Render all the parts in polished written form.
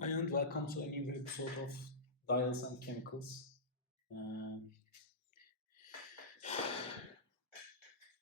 Hi and welcome to a new episode of Dials and Chemicals. Uh,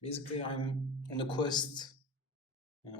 Basically, I'm on a quest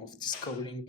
of discovering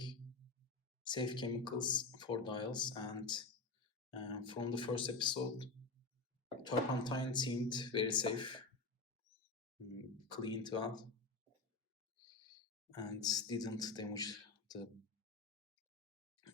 safe chemicals for dials, and from the first episode, turpentine seemed very safe, cleaned well, and didn't damage the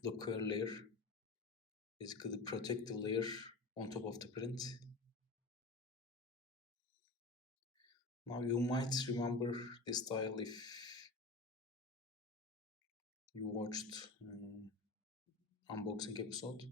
lacquer layer, basically the protective layer on top of the print. Now you might remember this dial if you watched unboxing episode.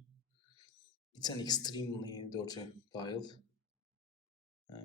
It's an extremely dirty dial,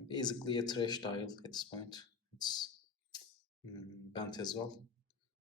basically a trash dial at this point. It's bent as well.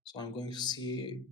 So I'm going to see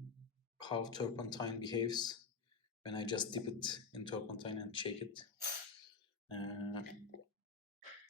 how turpentine behaves when I just dip it in turpentine and check it,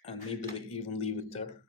and maybe even leave it there,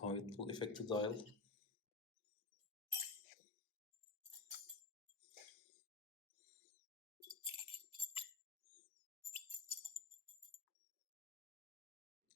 how it will affect the dial.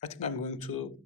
I think I'm going to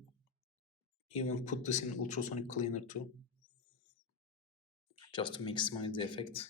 even put this in ultrasonic cleaner too, just to maximize the effect,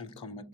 and come back.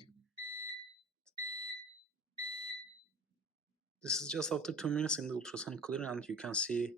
This is just after 2 minutes in the ultrasonic cleaner, and you can see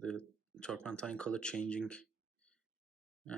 the turpentine color changing,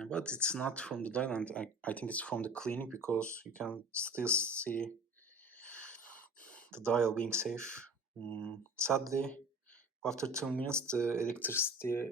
but it's not from the dial, and I think it's from the cleaning, because you can still see the dial being safe. Sadly, after 2 minutes the electricity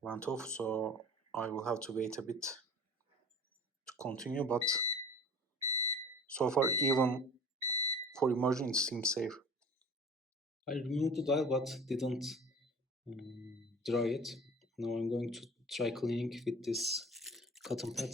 went off, so I will have to wait a bit to continue, but so far even for immersion it seems safe. I removed the dial but didn't dry it. Now I'm going to try cleaning with this cotton pad.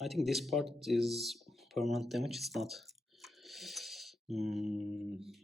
I think this part is permanent damage, it's not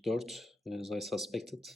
dirt as I suspected.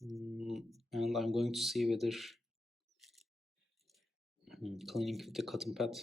And I'm going to see whether cleaning with the cotton pad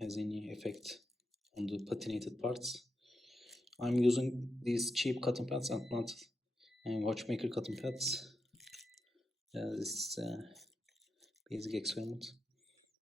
has any effect on the patinated parts. I'm using these cheap cotton pads and not watchmaker cotton pads. This is a basic experiment.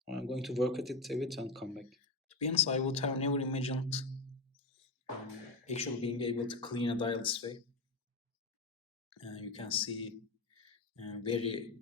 I'm going to work at it a bit and come back. To be honest, I would have never imagined actually being able to clean a dial this way. You can see very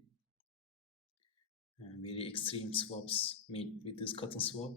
extreme swabs made with this cotton swab.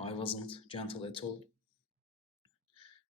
I wasn't gentle at all,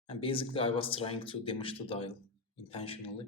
and basically I was trying to damage the dial intentionally,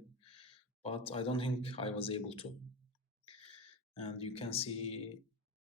but I don't think I was able to. And you can see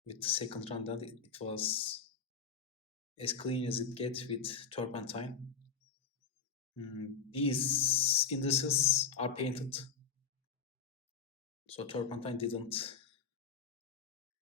with the second run that it was as clean as it gets with turpentine. These indices are painted, so turpentine didn't,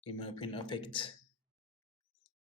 in my opinion, affect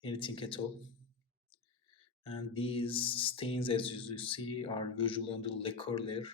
anything at all. And these stains, as you see, are usually on the lacquer layer,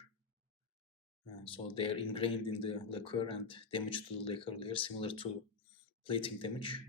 so they are ingrained in the lacquer and damage to the lacquer layer, similar to plating damage.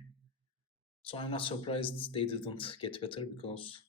So I'm not surprised they didn't get better, because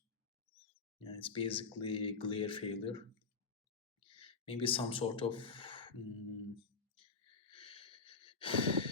it's basically glare failure. Maybe some sort of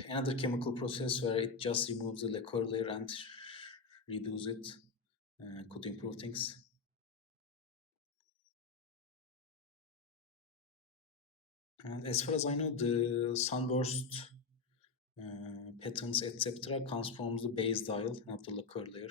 another chemical process where it just removes the lacquer layer and reduce it could improve things. And as far as I know, the sunburst patterns, etc., comes from the base dial, not the lacquer layer.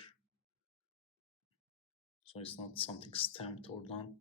So it's not something stamped or done.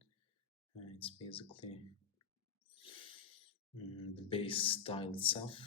It's basically the base dial itself.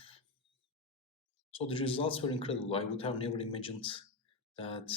So the results were incredible. I would have never imagined that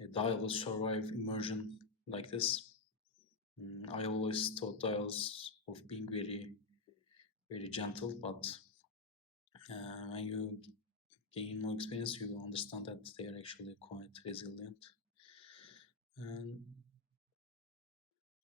a dial will survive immersion like this. I always thought dials of being very gentle, but when you gain more experience, you understand that they are actually quite resilient. And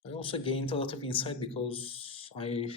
I also gained a lot of insight, because I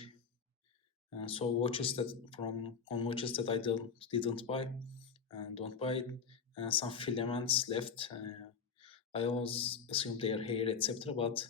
saw watches that I didn't buy, and don't buy some filaments left. I always assume their hair, etc. But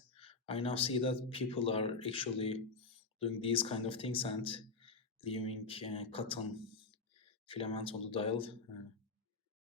I now see that people are actually doing these kind of things and leaving cotton filaments on the dial.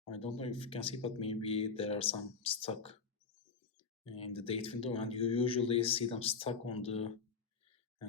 I don't know if you can see, but maybe there are some stuck in the date window, and you usually see them stuck on the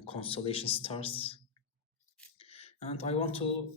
constellation stars. And I want to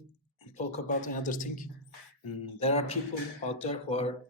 talk about another thing. There are people out there who are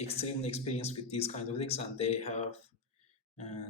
extremely experienced with these kind of things, and they have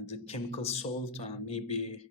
the chemicals solved and maybe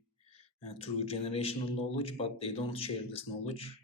through generational knowledge, but they don't share this knowledge.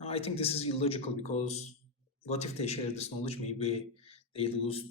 I think this is illogical because what if they share this knowledge? Maybe they lose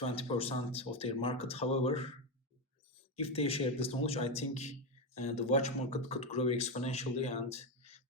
20% of their market. However, if they share this knowledge, I think the watch market could grow exponentially and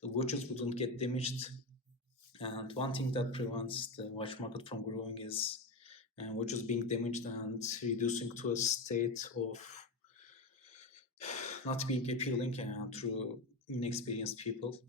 the watches wouldn't get damaged. And one thing that prevents the watch market from growing is watches being damaged and reducing to a state of not being appealing through inexperienced people.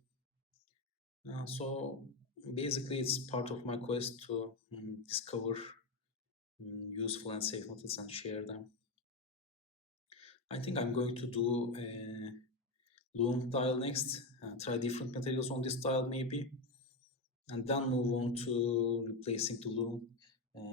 So basically, it's part of my quest to discover useful and safe methods and share them. I think I'm going to do a loom tile next, try different materials on this tile maybe, and then move on to replacing the loom,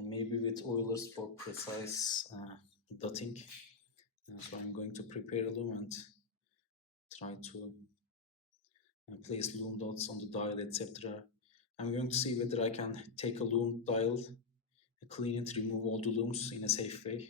maybe with oilers for precise dotting. So I'm going to prepare a loom and try to place loom dots on the dial, etc. I'm going to see whether I can take a loom dial, clean it, remove all the looms in a safe way.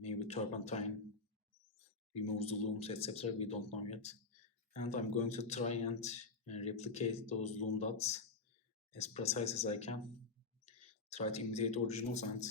Maybe Turpentine removes the looms, etc. We don't know yet. And I'm going to try and replicate those loom dots as precise as I can. Try to imitate originals and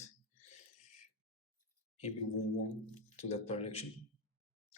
maybe move to that direction.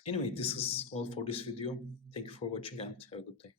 Anyway, this is all for this video. Thank you for watching and have a good day.